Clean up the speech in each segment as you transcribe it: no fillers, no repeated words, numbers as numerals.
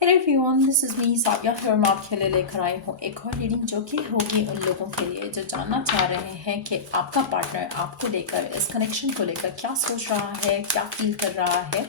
Hello everyone, this is me Sabiya फिर मैं आपके लिए लेकर आई हूँ एक और रीडिंग जो कि होगी उन लोगों के लिए जो जानना चाह रहे हैं कि आपका पार्टनर आपको लेकर, इस कनेक्शन को लेकर क्या सोच रहा है, क्या फील कर रहा है।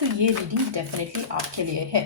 तो ये रीडिंग डेफिनेटली आपके लिए है।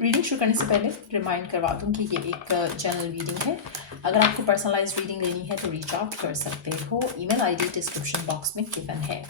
रीडिंग शुरू करने से पहले रिमाइंड करवा दूँ कि ये एक जनरल रीडिंग है। अगर आपको पर्सनलाइज रीडिंग लेनी है तो रीच आउट कर सकते हो। ईमेल आईडी डिस्क्रिप्शन बॉक्स में गिवन है।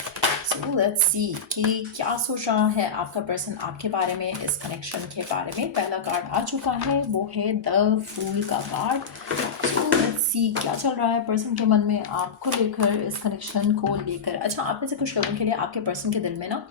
सो लेट्स सी कि क्या सोच रहा है आपका पर्सन आपके बारे में, इस कनेक्शन के बारे में। पहला कार्ड आ चुका है, वो है द फूल का कार्ड। सो लेट्स सी क्या चल रहा है पर्सन के मन में आपको लेकर, इस कनेक्शन को लेकर। अच्छा, आप में से कुछ लोगों के लिए आपके पर्सन के दिल में ना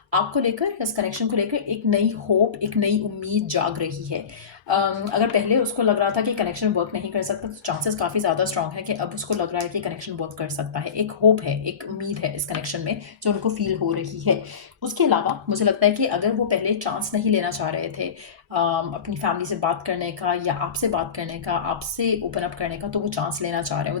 आपको लेकर, इस कनेक्शन को लेकर एक नई होप, एक नई उम्मीद जाग रही है। अगर पहले उसको लग रहा था कि कनेक्शन वर्क नहीं कर सकता, तो चांसेस काफ़ी ज़्यादा स्ट्रांग है कि अब उसको लग रहा है कि कनेक्शन वर्क कर सकता है। एक होप है, एक उम्मीद है इस कनेक्शन में जो उनको फील हो रही है। उसके अलावा मुझे लगता है कि अगर वो पहले चांस नहीं लेना चाह रहे थे अपनी फैमिली से बात करने का या आपसे बात करने का, आपसे ओपन अप करने का, तो वो चांस लेना चाह रहे हैं। वो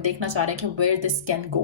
देखना चाह रहे हैं कि वेयर दिस कैन गो।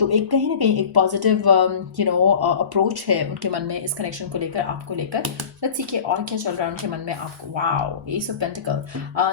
तो एक कहीं ना कहीं एक पॉजिटिव अप्रोच है उनके मन में इस कनेक्शन को लेकर, आपको लेकर। लेट्स सी कि और क्या चल रहा है उनके मन में आपको। Wow, S of pentacle.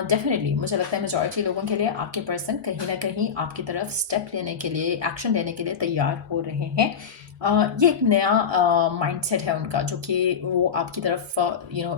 Definitely मुझे लगता है मेजॉरिटी लोगों के लिए आपके पर्सन कहीं ना कहीं आपकी तरफ स्टेप लेने के लिए, एक्शन लेने के लिए तैयार हो रहे हैं। ये एक नया माइंडसेट है उनका, जो कि वो आपकी तरफ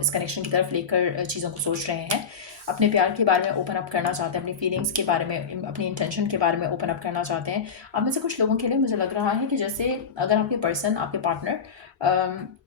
इस कनेक्शन की तरफ लेकर चीज़ों को सोच रहे हैं। अपने प्यार के बारे में ओपन अप करना चाहते हैं, अपनी फीलिंग्स के बारे में, अपनी इंटेंशन के बारे में ओपन अप करना चाहते हैं। अब में से कुछ लोगों के लिए मुझे लग रहा है कि जैसे अगर आपके पर्सन, आपके पार्टनर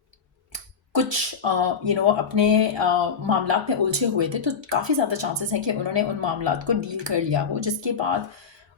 कुछ अपने मामलात में उलझे हुए थे, तो काफ़ी ज़्यादा चांसेस हैं कि उन्होंने उन मामलात को डील कर लिया हो, जिसके बाद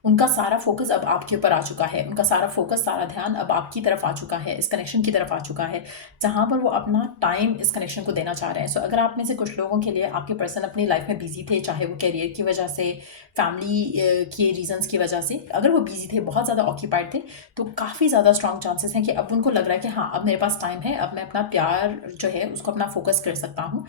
उनका सारा फोकस अब आपके ऊपर आ चुका है। उनका सारा फोकस, सारा ध्यान अब आपकी तरफ आ चुका है, इस कनेक्शन की तरफ आ चुका है, जहाँ पर वो अपना टाइम इस कनेक्शन को देना चाह रहे हैं। सो अगर आप में से कुछ लोगों के लिए आपके पर्सन अपनी लाइफ में बिजी थे, चाहे वो करियर की वजह से, फैमिली के रीजंस की वजह से, अगर वो बिजी थे, बहुत ज़्यादा ऑक्यूपाइड थे, तो काफ़ी ज़्यादा स्ट्रॉन्ग चांसेस हैं कि अब उनको लग रहा है कि हाँ, अब मेरे पास टाइम है, अब मैं अपना प्यार जो है उसको अपना फोकस कर सकता हूँ,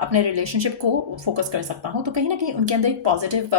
अपने रिलेशनशिप को फोकस कर सकता हूँ। तो कहीं ना कहीं उनके अंदर एक पॉजिटिव,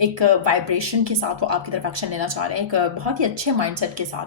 एक वाइब्रेशन के साथ वो आपकी तरफ एक्शन लेना चाह रहे हैं, एक बहुत ही अच्छे माइंडसेट के साथ।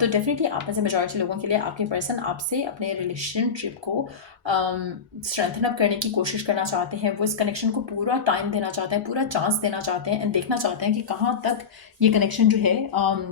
तो डेफिनेटली आप में से मेजॉरिटी लोगों के लिए आपके पर्सन आपसे अपने रिलेशनशिप को स्ट्रेंथन अप करने की कोशिश करना चाहते हैं। वो इस कनेक्शन को पूरा टाइम देना चाहते हैं, पूरा चांस देना चाहते हैं, एंड देखना चाहते हैं कि कहाँ तक ये कनेक्शन जो है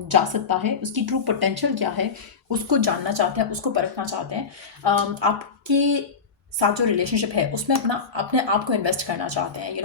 जा सकता है, उसकी ट्रू पोटेंशियल क्या है, उसको जानना चाहते हैं, उसको परखना चाहते हैं। आपके साथ जो रिलेशनशिप है उसमें अपने आप को इन्वेस्ट करना चाहते हैं।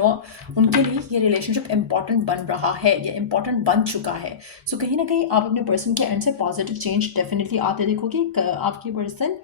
उनके लिए ये रिलेशनशिप इंपॉर्टेंट बन रहा है, ये इंपॉर्टेंट बन चुका है। सो कहीं ना कहीं आप अपने पर्सन के एंड से पॉजिटिव चेंज डेफिनेटली आते देखोगे। आपके पर्सन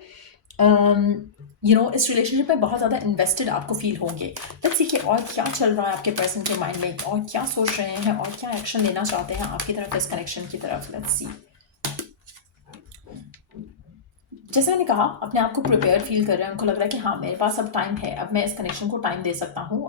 इस रिलेशनशिप में बहुत ज़्यादा इन्वेस्टेड आपको फील होंगे। लेट्स सी कि और क्या चल रहा है आपके पर्सन के माइंड में, और क्या सोच रहे हैं, और क्या एक्शन लेना चाहते हैं आपकी तरफ, इस कनेक्शन की तरफ। Let's see. जैसे मैंने कहा, अपने आप को प्रिपेयर फील कर रहे हैं, उनको लग रहा है कि हाँ, मेरे पास अब टाइम है, अब मैं इस कनेक्शन को टाइम दे सकता हूँ,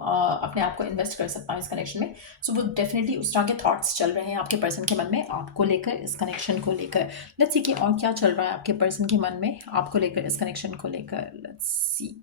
अपने आप को इन्वेस्ट कर सकता हूँ इस कनेक्शन में। सो वो डेफिनेटली उस तरह के थॉट्स चल रहे हैं आपके पर्सन के मन में आपको लेकर, इस कनेक्शन को लेकर। लेट्स सी कि और क्या चल रहा है आपके पर्सन के मन में आपको लेकर, इस कनेक्शन को लेकर। लेट्स सी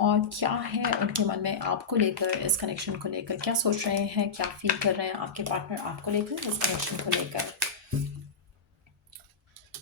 और क्या है उनके मन में आपको लेकर, इस कनेक्शन को लेकर। क्या सोच रहे हैं, क्या फील कर रहे हैं आपके पार्टनर आपको लेकर, इस कनेक्शन को लेकर।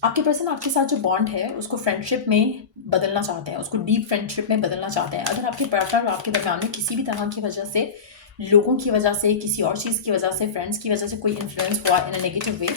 आपके पर्सन आपके साथ जो बॉन्ड है उसको फ्रेंडशिप में बदलना चाहते हैं, उसको डीप फ्रेंडशिप में बदलना चाहते हैं। अगर आपके पार्टनर और आपके दरम्यान में किसी भी तरह की वजह से, लोगों की वजह से, किसी और चीज़ की वजह से, फ्रेंड्स की वजह से कोई इन्फ्लुएंस हुआ इन अ नेगेटिव वे,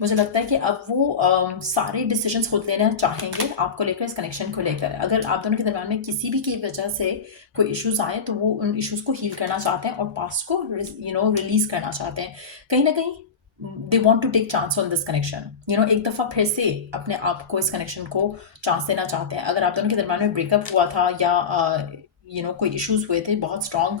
मुझे लगता है कि अब वो सारे डिसीजंस खुद लेना चाहेंगे आपको लेकर, इस कनेक्शन को लेकर। अगर आप दोनों के दरम्यान में किसी भी की वजह से कोई इश्यूज आए, तो वो उन इश्यूज को हील करना चाहते हैं और पास्ट को रिलीज करना चाहते हैं। कहीं ना कहीं they want to take chance on this connection. एक दफ़ा फिर से अपने आप को, इस कनेक्शन को चांस देना चाहते हैं। अगर आप दोनों के दरम्यान में ब्रेकअप हुआ था या कोई इश्यूज हुए थे बहुत स्ट्रॉन्ग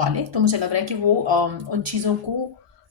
वाले, तो मुझे लग रहा है कि वो उन चीज़ों को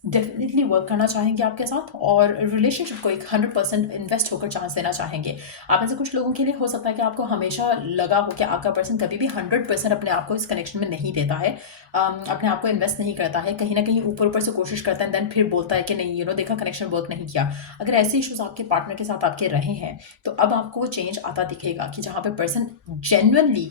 डेफिनेटली वर्क करना चाहेंगे आपके साथ, और रिलेशनशिप को एक 100% इन्वेस्ट होकर चांस देना चाहेंगे। आप में से कुछ लोगों के लिए हो सकता है कि आपको हमेशा लगा हो कि आपका पर्सन कभी भी 100% अपने आप को इस कनेक्शन में नहीं देता है, अपने आप को इन्वेस्ट नहीं करता है, कहीं ना कहीं ऊपर ऊपर से कोशिश करता है, देन फिर बोलता है कि नहीं, देखा, कनेक्शन वर्क नहीं किया। अगर ऐसे इश्यूज आपके पार्टनर के साथ आपके रहे हैं, तो अब आपको वो चेंज आता दिखेगा कि जहाँ पे पर्सन जेन्युइनली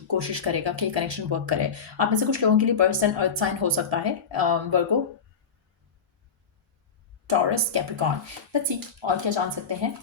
कोशिश करेगा कि कनेक्शन वर्क करे। आप में से कुछ लोगों के लिए पर्सन अर्थ साइन हो सकता है, वर्गो, टॉरस, कैप्रिकॉर्न। लेट्स सी और क्या जान सकते हैं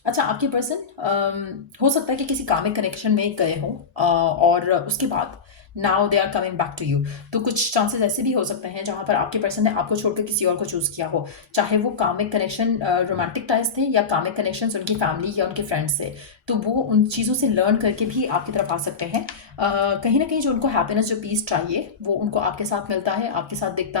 अच्छा, आपके पर्सन हो सकता है कि किसी कामिक कनेक्शन में गए हों और उसके बाद now they are coming back to you. तो कुछ चांसेस ऐसे भी हो सकते हैं जहाँ पर आपके पर्सन ने आपको छोड़कर किसी और को चूज़ किया हो, चाहे वो कामिक कनेक्शन रोमांटिक टाइज थे या कामिक कनेक्शंस उनकी फैमिली या उनके फ्रेंड्स से। तो वो उन चीज़ों से लर्न करके भी आपकी तरफ आ सकते हैं। कहीं ना कहीं जो उनको हैप्पीनेस, जो पीस चाहिए, वो उनको आपके साथ मिलता है, आपके साथ दिखता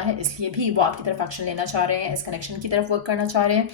है, इसलिए भी वो आपकी तरफ एक्शन लेना चाह रहे हैं, इस कनेक्शन की तरफ वर्क करना चाह रहे हैं,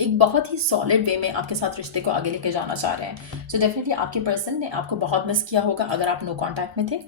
एक बहुत ही सॉलिड वे में आपके साथ रिश्ते को आगे लेके जाना चाह रहे हैं। सो डेफिनेटली आपके पर्सन ने आपको बहुत मिस किया होगा अगर आप नो कांटेक्ट में थे,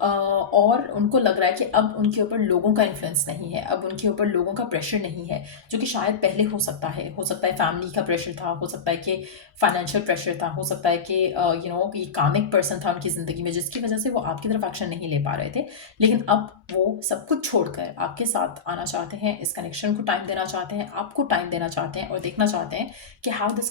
और उनको लग रहा है कि अब उनके ऊपर लोगों का इन्फ्लुएंस नहीं है, अब उनके ऊपर लोगों का प्रेशर नहीं है, जो कि शायद पहले हो सकता है फैमिली का प्रेशर था, हो सकता है कि फाइनेंशियल प्रेशर था, हो सकता है कि ये कामिक पर्सन था उनकी ज़िंदगी में जिसकी वजह से वो आपकी तरफ एक्शन नहीं ले पा रहे थे। लेकिन अब वो सब कुछ छोड़कर आपके साथ आना चाहते हैं, इस कनेक्शन को टाइम देना चाहते हैं, आपको टाइम देना चाहते हैं और देखना चाहते हैं कि हाउ दिस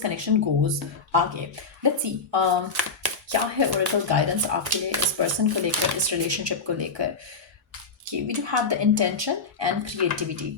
कनेक्शन गोज आगे। लेट्स सी क्या है ओरेकल गाइडेंस आपके लिए इस पर्सन को लेकर, इस रिलेशनशिप को लेकर। कि we do have the intention and creativity.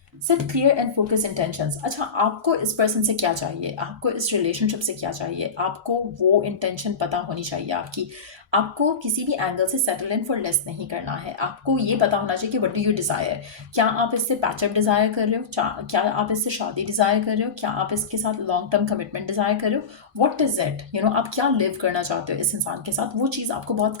Set clear and focus intentions. अच्छा, आपको इस पर्सन से क्या चाहिए, आपको इस रिलेशनशिप से क्या चाहिए, आपको वो इंटेंशन पता होनी चाहिए आपकी। आपको किसी भी एंगल से सेटल इन फॉर लेस नहीं करना है, आपको ये पता होना चाहिए कि व्हाट डू यू डिज़ायर। क्या आप इससे पैचअप डिज़ायर कर रहे हो, क्या आप इससे शादी डिज़ायर कर रहे हो, क्या आप इसके साथ लॉन्ग टर्म कमिटमेंट डिज़ायर कर रहे हो, व्हाट इज़ इट, आप क्या लिव करना चाहते हो इस इंसान के साथ, वो चीज़ आपको बहुत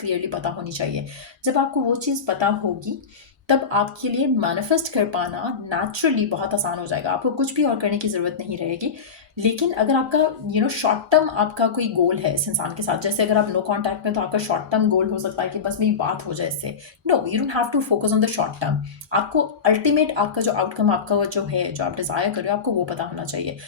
क्लियरली पता होनी चाहिए। जब आपको वो चीज़ पता होगी तब आपके लिए मैनिफेस्ट कर पाना नेचुरली बहुत आसान हो जाएगा, आपको कुछ भी और करने की ज़रूरत नहीं रहेगी। लेकिन अगर आपका शॉर्ट टर्म आपका कोई गोल है इस इंसान के साथ, जैसे अगर आप नो कांटेक्ट में, तो आपका शॉर्ट टर्म गोल हो सकता है कि बस मेरी बात हो जाए इससे। No, you don't have to focus on the short term. आपको अल्टीमेट आपका जो आउटकम, आपका जो है, जो आप डिज़ायर कर रहे हो, आपको वो पता होना चाहिए।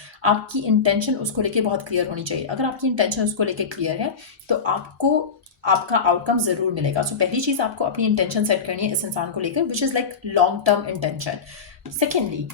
आपकी इंटेंशन उसको लेके बहुत क्लियर होनी चाहिए। अगर आपकी इंटेंशन उसको लेके क्लियर है तो आपको आपका आउटकम ज़रूर मिलेगा। सो पहली चीज़, आपको अपनी इंटेंशन सेट करनी है इस इंसान को लेकर, which is like long term intention. Secondly,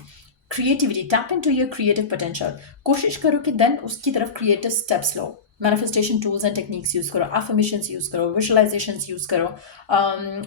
creativity, tap into your creative potential. कोशिश करो कि देन उसकी तरफ creative steps low. Manifestation tools and techniques use करो, एफर्मेशंस यूज़ करो, विजुअलाइजेशंस यूज़ करो,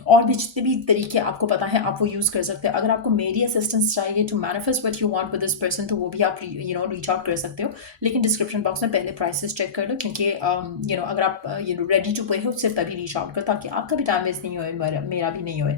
और भी जितने भी तरीके आपको पता है आप वो यूज़ कर सकते हो। अगर आपको मेरी असिस्टेंस चाहिए to manifest what you want with this person, तो वो भी आप रीच आउट कर सकते हो। लेकिन डिस्क्रिप्शन बॉक्स में पहले प्राइसेस चेक कर लो, क्योंकि अगर आप रेडी टू पे हो सिर्फ तभी रीच आउट करो, ताकि आपका भी टाइम वेस्ट नहीं होए, मेरा भी नहीं होए।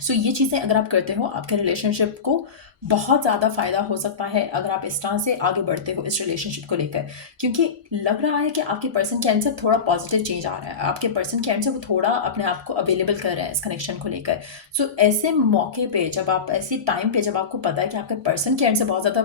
सो ये चीज़ें अगर आप करते हो, आपके रिलेशनशिप को बहुत ज़्यादा फ़ायदा हो सकता है अगर आप इस तरह से आगे बढ़ते हो इस रिलेशनशिप को लेकर। क्योंकि लग रहा है कि आपके पर्सन के एंड से थोड़ा पॉजिटिव चेंज आ रहा है, आपके पर्सन के एंड से वो थोड़ा अपने आप को अवेलेबल कर रहे हैं इस कनेक्शन को लेकर। सो ऐसे मौके पे, जब आप ऐसी टाइम पे, जब आपको पता है कि आपके पर्सन के एंड से बहुत ज़्यादा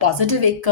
पॉजिटिव एक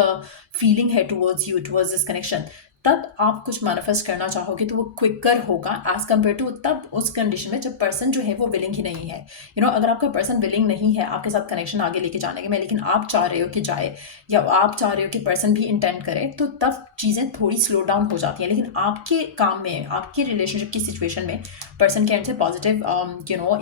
फीलिंग है towards you, towards this connection, तब आप कुछ मैनिफेस्ट करना चाहोगे तो वो क्विकर होगा एज कम्पेयर टू तब उस कंडीशन में जब पर्सन जो है वो विलिंग ही नहीं है। अगर आपका पर्सन विलिंग नहीं है आपके साथ कनेक्शन आगे लेके जाने के में, लेकिन आप चाह रहे हो कि जाए, या आप चाह रहे हो कि पर्सन भी इंटेंड करे, तो तब चीज़ें थोड़ी स्लो डाउन हो जाती हैं। लेकिन आपके काम में, आपके रिलेशनशिप की सिचुएशन में पर्सन के एंड से पॉजिटिव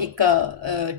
एक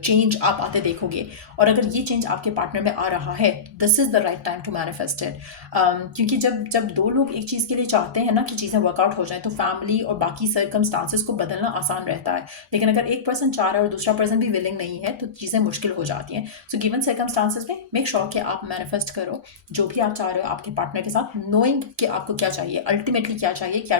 चेंज आप आते देखोगे। और अगर ये चेंज आपके पार्टनर में आ रहा है, this is the right time to manifest it. क्योंकि जब दो लोग एक चीज़ के लिए चाहते हैं ना कि चीज़ें वर्कआउट हो जाए, तो फैमिली और बाकी सर्कमस्टांसेस को बदलना आसान रहता है। लेकिन अगर एक पर्सन चाह रहा है और दूसरा पर्सन भी विलिंग नहीं है, तो चीज़ें मुश्किल हो जाती हैं। सो गिवन सर्कमस्टांसेस में मेक श्योर कि आप मैनिफेस्ट करो जो भी आप चाह रहे हो आपके पार्टनर के साथ, नोइंग कि आपको क्या चाहिए, अल्टीमेटली क्या चाहिए, क्या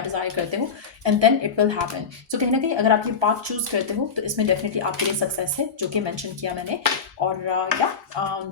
डिज़ायर करते हो, and then it will happen. So कहीं ना कहीं अगर आप ये पाथ चूज़ करते हो तो इसमें डेफिनेटली आपके लिए सक्सेस है, जो कि मेंशन किया मैंने। और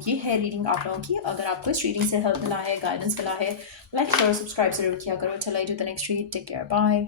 ये है रीडिंग आप लोगों की। अगर आपको इस रीडिंग से हेल्प मिला है, गाइडेंस मिला है, लाइक शेयर सब्सक्राइब जरूर किया करो। चल I do the next read, take care, bye.